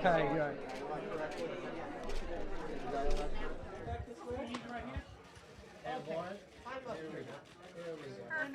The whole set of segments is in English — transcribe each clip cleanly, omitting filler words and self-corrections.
Okay, right.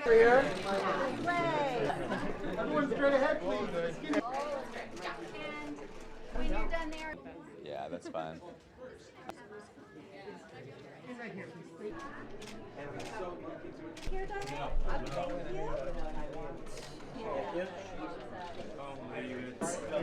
Here. Everyone straight ahead, please. And when you're done there. Yeah, that's fine.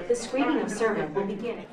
The screening of Servant will begin.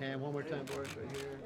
And one more time, Boris, right here.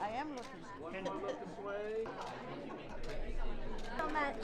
I am looking. Can you look this way? So much.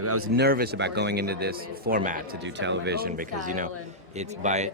I was nervous about going into this format to do television because, you know, it's by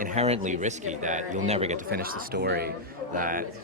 inherently risky that you'll never get to finish the story, that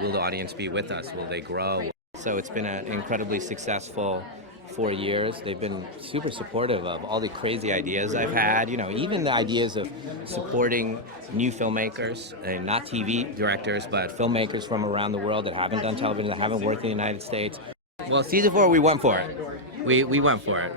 will the audience be with us, will they grow? So it's been an incredibly successful 4 years. They've been super supportive of all the crazy ideas I've had, you know, even the ideas of supporting new filmmakers, and not TV directors, but filmmakers from around the world that haven't done television, that haven't worked in the United States. Well, season 4, we went for it. We went for it.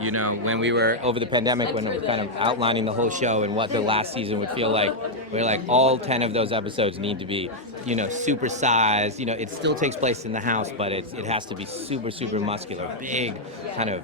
You know, when we were over the pandemic, when we were kind of outlining the whole show and what the last season would feel like, we were like, all 10 of those episodes need to be, you know, super sized. You know, it still takes place in the house, but it has to be super, super muscular, big kind of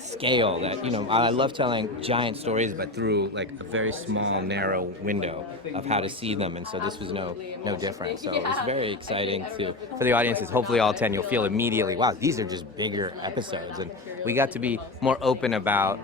scale that, you know, I love telling giant stories, but through like a very small, narrow window of how to see them. And so this was no different. So it was very exciting for the audiences. Hopefully all 10, you'll feel immediately, wow, these are just bigger episodes. And we got to be more open about,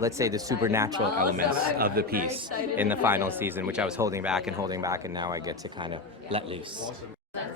let's say, the supernatural elements of the piece in the final season, which I was holding back, and now I get to kind of let loose.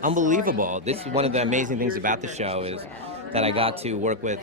Unbelievable. This is one of the amazing things about the show is that I got to work with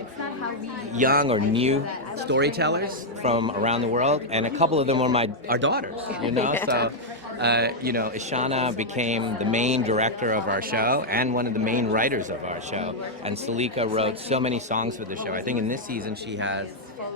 young or new storytellers from around the world, and a couple of them were our daughters, you know. So, you know, Ishana became the main director of our show and one of the main writers of our show, and Salika wrote so many songs for the show. I think in this season she has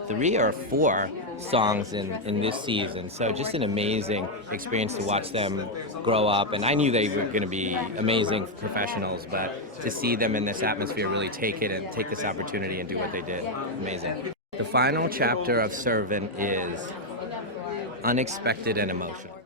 3 or 4 songs in this season. So just an amazing experience to watch them grow up. And I knew they were going to be amazing professionals, but to see them in this atmosphere really take this opportunity and do what they did, amazing. The final chapter of Servant is unexpected and emotional.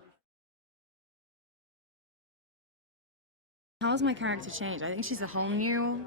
How has my character changed? I think she's a whole new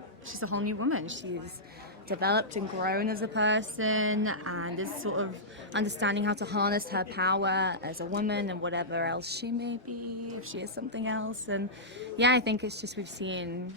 woman. She's developed and grown as a person, and is sort of understanding how to harness her power as a woman and whatever else she may be, if she is something else. And yeah, I think it's just we've seen,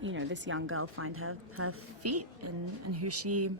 you know, this young girl find her feet and who she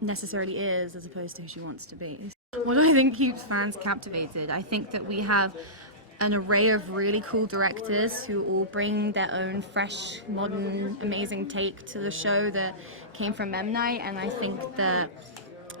necessarily is as opposed to who she wants to be. What do I think keeps fans captivated? I think that we have an array of really cool directors who all bring their own fresh, modern, amazing take to the show that came from M. Night, and I think that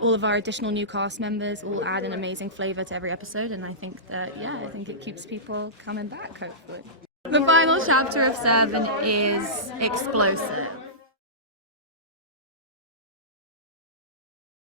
all of our additional new cast members all add an amazing flavor to every episode, and I think that, yeah, I think it keeps people coming back, hopefully. The final chapter of Servant is explosive.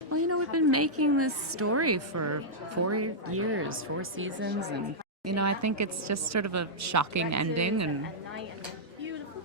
Well, you know, we've been making this story for 4 years, 4 seasons, and you know, I think it's just sort of a shocking ending and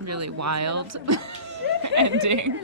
really wild ending.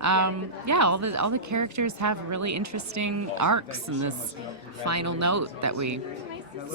Yeah, all the characters have really interesting arcs in this final note that we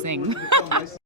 sing.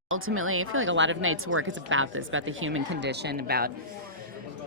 Ultimately, I feel like a lot of Night's work is about this, about the human condition, about,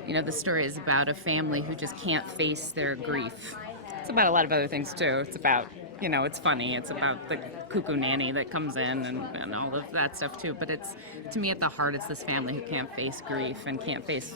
you know, the story is about a family who just can't face their grief. It's about a lot of other things too. It's about, you know, it's funny. It's about the cuckoo nanny that comes in and all of that stuff too. But it's, to me, at the heart, it's this family who can't face grief and can't face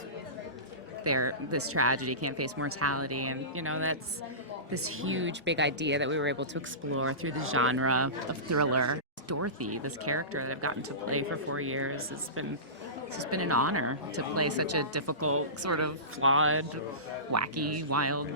this tragedy, can't face mortality. And, you know, that's this huge, big idea that we were able to explore through the genre of thriller. Dorothy, this character that I've gotten to play for 4 years, it's just been an honor to play such a difficult, sort of flawed, wacky, wild,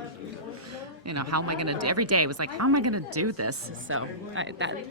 you know, how am I going to do, every day was like, how am I going to do this? So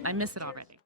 I miss it already.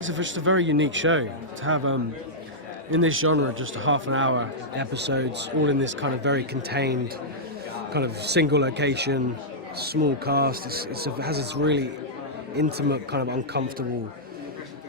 It's just a very unique show to have in this genre, just a half-an-hour episodes, all in this kind of very contained, kind of single location, small cast. It has this really intimate, kind of uncomfortable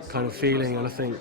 kind of feeling, and I think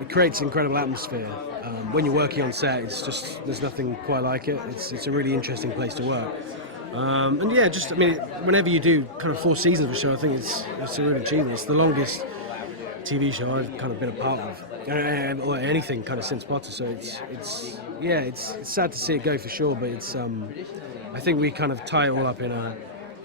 It creates incredible atmosphere. When you're working on set, there's nothing quite like it. It's a really interesting place to work. And yeah, whenever you do kind of 4 seasons of a show, I think it's a real achievement. It's the longest TV show I've kind of been a part of, or anything kind of since Potter. So it's sad to see it go for sure, but I think we kind of tie it all up in a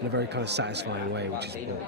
very kind of satisfying way, which is important.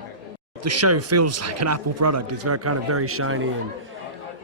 The show feels like an Apple product. It's very shiny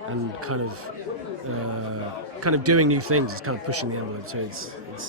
and kind of doing new things. It's kind of pushing the envelope. So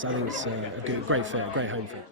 I think it's a great fit, a great home fit.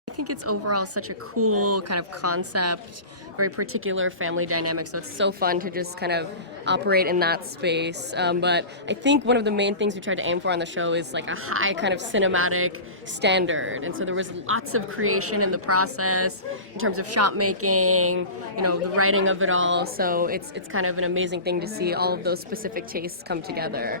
I think it's overall such a cool kind of concept, very particular family dynamic, so it's so fun to just kind of operate in that space. But I think one of the main things we tried to aim for on the show is like a high kind of cinematic standard, and so there was lots of creation in the process in terms of shot making, the writing of it all, so it's kind of an amazing thing to see all of those specific tastes come together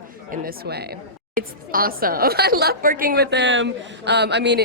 in this way. It's awesome. I love working with him.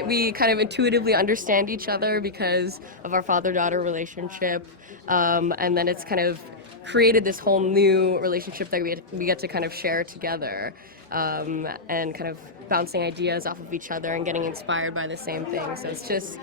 We kind of intuitively understand each other because of our father-daughter relationship, and then it's kind of created this whole new relationship that we get to kind of share together, and kind of bouncing ideas off of each other and getting inspired by the same thing. So it's just,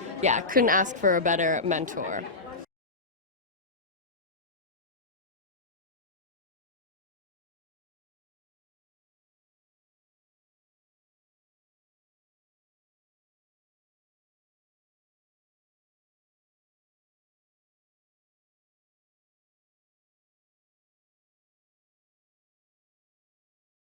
couldn't ask for a better mentor.